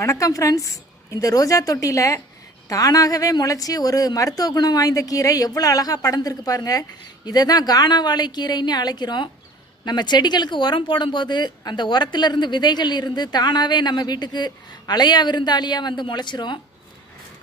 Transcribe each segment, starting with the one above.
வணக்கம் ஃப்ரெண்ட்ஸ். இந்த ரோஜா தொட்டியில் தானாகவே முளைச்சி ஒரு மருத்துவ குணம் வாய்ந்த கீரை எவ்வளோ அழகாக படர்ந்துருக்கு பாருங்கள். இதை தான் கானா வாழைக்கீரைன்னு அழைக்கிறோம். நம்ம செடிகளுக்கு உரம் போடும்போது அந்த உரத்துலேருந்து விதைகள் இருந்து தானாகவே நம்ம வீட்டுக்கு அலையா விருந்தாளியாக வந்து முளைச்சிரும்.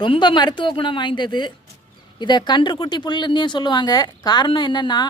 ரொம்ப மருத்துவ குணம் வாய்ந்தது. இதை கன்றுக்குட்டி புல்லுன்னே சொல்லுவாங்க. காரணம் என்னென்னா,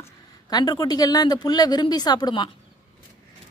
கன்றுக்குட்டிகள்லாம் இந்த புல்லை விரும்பி சாப்பிடுமா.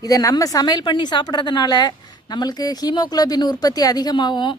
இதை நம்ம சமையல் பண்ணி சாப்பிட்றதுனால நம்மளுக்கு ஹீமோகுளோபின் உற்பத்தி அதிகமாகும்.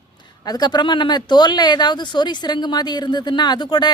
அதுக்கப்புறமா நம்ம தோலில் ஏதாவது சொறி சிறங்கு மாதிரி இருந்ததுன்னா அது கூட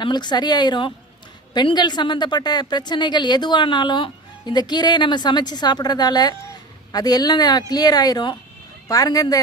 நம்மளுக்கு சரியாயிரும். பெண்கள் சம்மந்தப்பட்ட பிரச்சனைகள் எதுவானாலும் இந்த கீரையை நம்ம சமைச்சு சாப்பிட்றதால அது எல்லாம் கிளியர் ஆயிரும். பாருங்கள், இந்த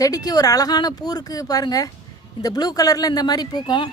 செடிக்கு ஒரு அழகான பூ இருக்குது பாருங்கள். இந்த ப்ளூ கலரில் இந்த மாதிரி பூக்கும்.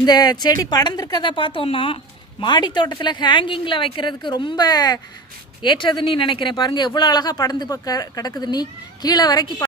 இந்த செடி படர்ந்துருக்கதை பார்த்தோன்னா மாடி தோட்டத்தில் ஹேங்கிங்கில் வைக்கிறதுக்கு ரொம்ப ஏற்றதுன்னு நினைக்கிறேன். பாருங்கள் எவ்வளோ அழகாக படர்ந்து கிடக்குது. நீ கீழே வரைக்கும்